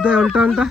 दे उल्टा उल्टा।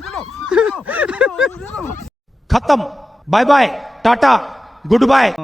खत्म, bye bye, tata, goodbye.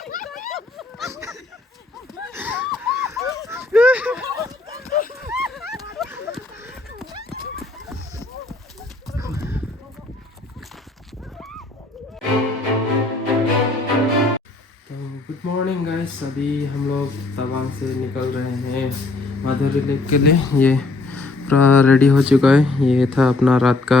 Good morning guys, अभी हम लोग तवांग से निकल रहे हैं माधुरी लेक के लिए। ये पूरा रेडी हो चुका है। ये था अपना रात का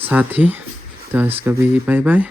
साथी, तो इसका भी बाय बाय।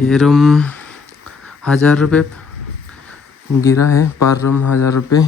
ये रूम 1000 रुपये गिरा है, पर रूम 1000 रुपये,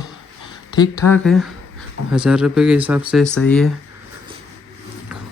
ठीक ठाक है। 1000 रुपये के हिसाब से सही है।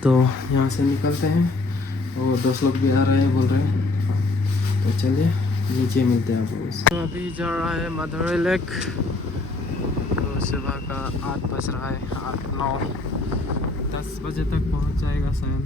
तो यहाँ से निकलते हैं, और 10 लोग भी आ रहे हैं बोल रहे हैं, तो चलिए नीचे मिलते हैं आपको। तो अभी जा रहा है माधुरी लेक। तो सुबह का 8 बज रहा है, 8, 9, 10 बजे तक पहुंच जाएगा शायद।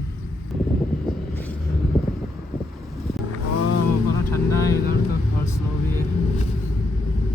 ओह बड़ा ठंडा है इधर तो, और स्नो भी है।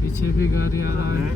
पीछे भी गाड़ी आ रहा है।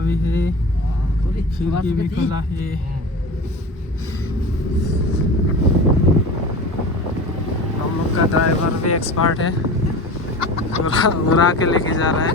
भी है, खिड़की भी खुला है। हम लोग का ड्राइवर भी एक्सपर्ट है, उड़ा के लेके जा रहा है।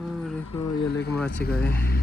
और देखो ये लेक मराची का है।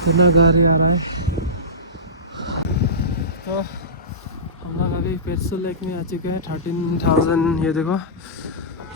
इतना गाड़ी आ रहा है। तो हम लोग अभी पेट्सो लेक में आ चुके हैं। 13,000 ये देखो।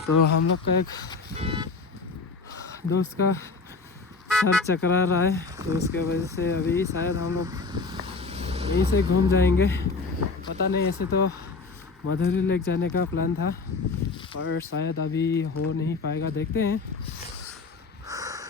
तो हम लोग का एक दोस्त का सर चकरा रहा है, तो उसके वजह से अभी शायद हम लोग यहीं से घूम जाएंगे, पता नहीं। ऐसे तो माधुरी लेक जाने का प्लान था, पर शायद अभी हो नहीं पाएगा, देखते हैं।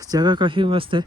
जगह काफ़ी मस्त है,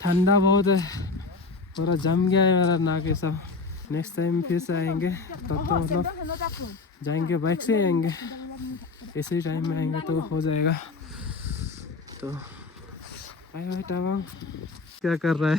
ठंडा बहुत है, पूरा जम गया है मेरा नाक ये सब। नेक्स्ट टाइम फिर से आएंगे, तब तो मतलब जाएंगे बाइक से आएंगे, इसी टाइम में आएंगे तो हो जाएगा। तो बाय बाय तवांग। क्या कर रहा है?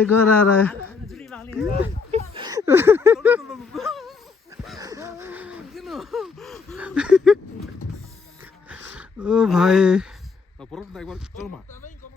एक और आ रहा है। ओ भाई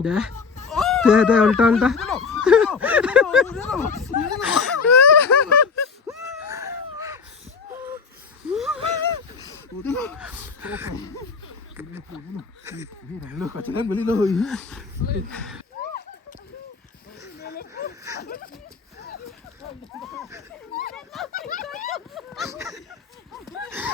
दे दे दे उल्टा उल्टा।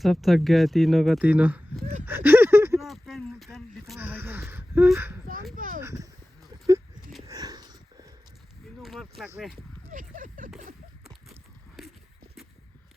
सब थक गया तीनों का तीनों।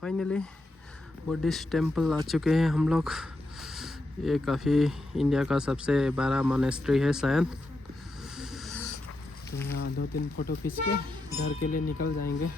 फाइनली बुद्धिस्ट टेम्पल आ चुके हैं हम लोग। ये काफ़ी इंडिया का सबसे बड़ा मोनेस्ट्री है शायद। तो यहाँ 2-3 फ़ोटो खींच के घर के लिए निकल जाएंगे।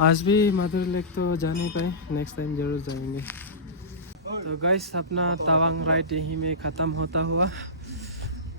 आज भी माधुरी लेक तो जा नहीं पाए, नेक्स्ट टाइम ज़रूर जाएंगे। तो गाइस अपना तवांग राइड यहीं में ख़त्म होता हुआ,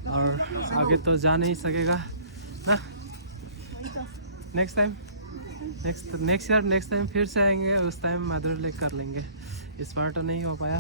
और आगे तो जा नहीं सकेगा ना। नेक्स्ट टाइम नेक्स्ट टाइम फिर से आएंगे, उस टाइम माधुरी लेक कर लेंगे। इस बार तो नहीं हो पाया,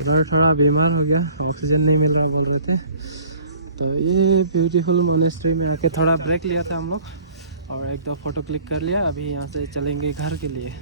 उधर थोड़ा बीमार हो गया, ऑक्सीजन नहीं मिल रहा है बोल रहे थे। तो ये ब्यूटीफुल मोनेस्ट्री में आके थोड़ा ब्रेक लिया था हम लोग, और 1-2 फ़ोटो क्लिक कर लिया। अभी यहाँ से चलेंगे घर के लिए।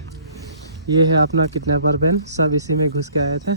ये है अपना किडनैपर वैन, सब इसी में घुस के आए थे।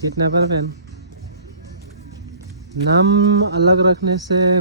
किडनैपर वैन नाम अलग रखने से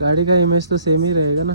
गाड़ी का इमेज तो सेम ही रहेगा ना।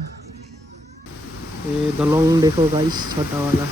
ये दलोंग देखो गाइस, छोटा वाला,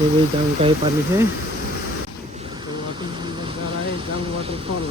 ये भी जंग का ही पानी है। तो अभी हम लोग जा रहा है जंग वाटरफॉल।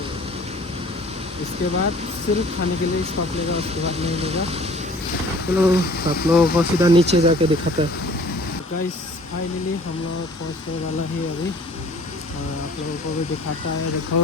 इसके बाद सिर्फ खाने के लिए स्टॉप लेगा, उसके बाद नहीं लेगा। चलो आप लोगों को सीधा नीचे जाके दिखाते हैं। गाइस फाइनली हम लोग पहुँचने वाला है अभी, और आप लोगों को भी दिखाता है। देखो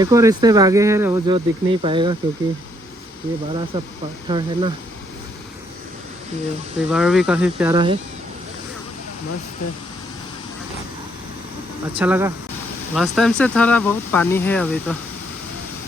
एक और रिश्ते आगे है वो जो दिख नहीं पाएगा, क्योंकि ये बड़ा सा पत्थर है ना। ये रिवर भी काफ़ी प्यारा है, मस्त है, अच्छा लगा। लास्ट टाइम से थोड़ा बहुत पानी है अभी तो।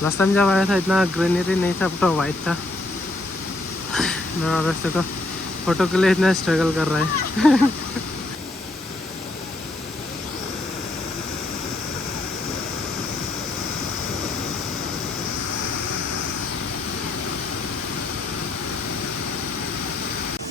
लास्ट टाइम जब आया था इतना ग्रीनरी नहीं था, पूरा वाइट था। मेरा वैसे को फोटो के लिए इतना स्ट्रगल कर रहा है।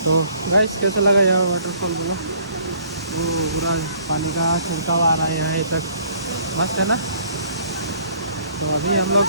तो गाइस कैसा लगा यार वाटरफॉल बोलो। वो पूरा पानी का छिड़काव आ रहा है यहाँ तक, मस्त है ना। तो अभी हम लोग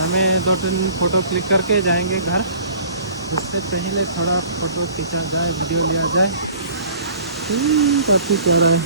हमें 2-3 फोटो क्लिक करके जाएंगे घर। उससे पहले थोड़ा फोटो खींचा जाए, वीडियो लिया जाए। काफ़ी प्यारा है।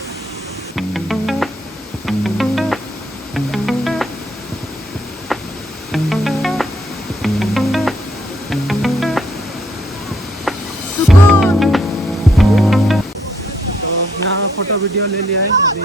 यहाँ फोटो वीडियो ले लिया है। अभी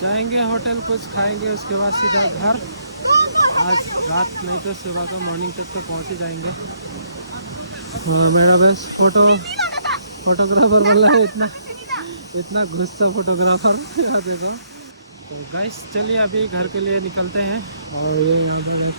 जाएंगे होटल, कुछ खाएंगे, उसके बाद सीधा घर। आज रात नहीं तो सुबह को मॉर्निंग तक तो पहुँच ही जाएंगे। मेरा बस फोटोग्राफर बोला है, इतना गुस्सा फोटोग्राफर। यहाँ देखो। तो गाइस चलिए अभी घर के लिए निकलते हैं। और ये यहाँ पर एक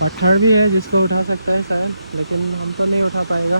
पत्थर भी है जिसको उठा सकता है शायद, लेकिन हम तो नहीं उठा पाएगा।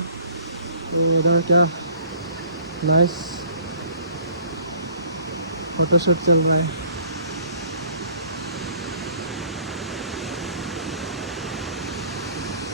तो उधर क्या नाइस फोटोशूट चल रहा है।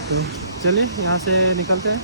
तो चलिए यहाँ से निकलते हैं।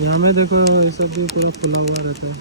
यहाँ में देखो ये सब भी पूरा खुला हुआ रहता है।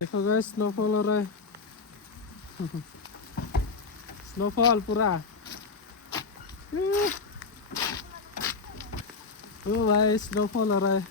देखो गाइस स्नोफॉल हो रहा है। स्नोफॉल पूरा। ओ भाई स्नोफॉल हो रहा है,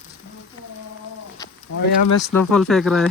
और यहाँ में स्नोफॉल फेंक रहा है।